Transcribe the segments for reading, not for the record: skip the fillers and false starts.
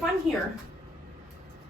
if I'm here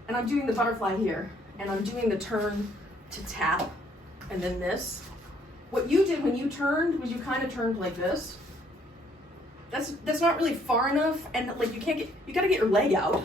and I'm doing the butterfly here and I'm doing the turn to tap and then this, what you did when you turned was you kind of turned like this. That's not really far enough, and like you gotta get your leg out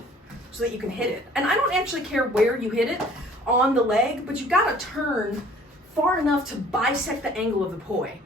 so that you can hit it. And I don't actually care where you hit it on the leg, but you gotta turn far enough to bisect the angle of the poi.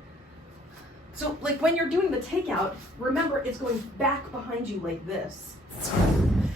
So like when you're doing the takeout, remember it's going back behind you like this.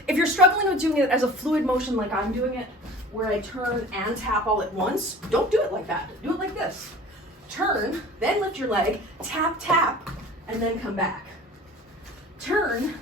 If you're struggling with doing it as a fluid motion like I'm doing it, where I turn and tap all at once, don't do it like that. Do it like this. Turn, then lift your leg, tap, tap, and then come back. Turn,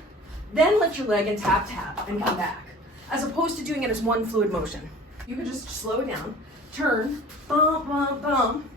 then lift your leg and tap, tap, and come back. As opposed to doing it as one fluid motion. You can just slow it down. Turn, bum, bum, bum,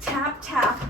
tap, tap,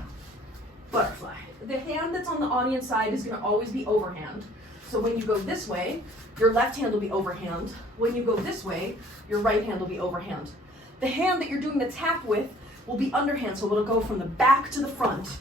butterfly. The hand that's on the audience side is gonna always be overhand. So when you go this way, your left hand will be overhand. When you go this way, your right hand will be overhand. The hand that you're doing the tap with will be underhand, so it'll go from the back to the front.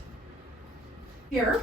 Here,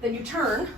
then you turn,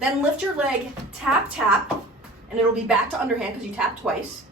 then lift your leg, tap, tap, and it'll be back to underhand because you tapped twice,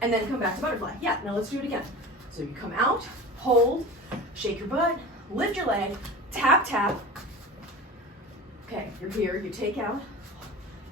and then come back to butterfly. Yeah, now let's do it again. So you come out, hold, shake your butt, lift your leg, tap, tap. Okay, you're here, you take out,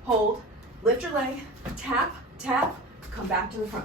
hold, lift your leg, tap, tap, come back to the front.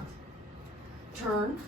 Turn,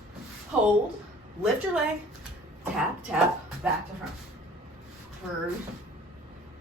hold, lift your leg, tap, tap, back to front. Turn,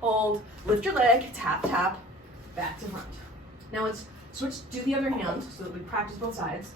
hold, lift your leg, tap, tap, back to front. Now let's switch to the other hand so that we practice both sides.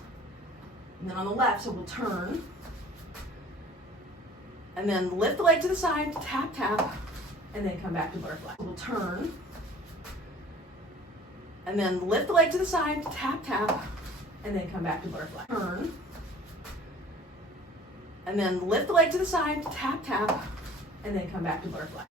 And then on the left, so we'll turn, and then lift the leg to the side, tap, tap, and then come back to butterfly. We'll turn, and then lift the leg to the side, tap, tap, and then come back to butterfly. Turn, and then lift the leg to the side, tap, tap, and then come back to butterfly.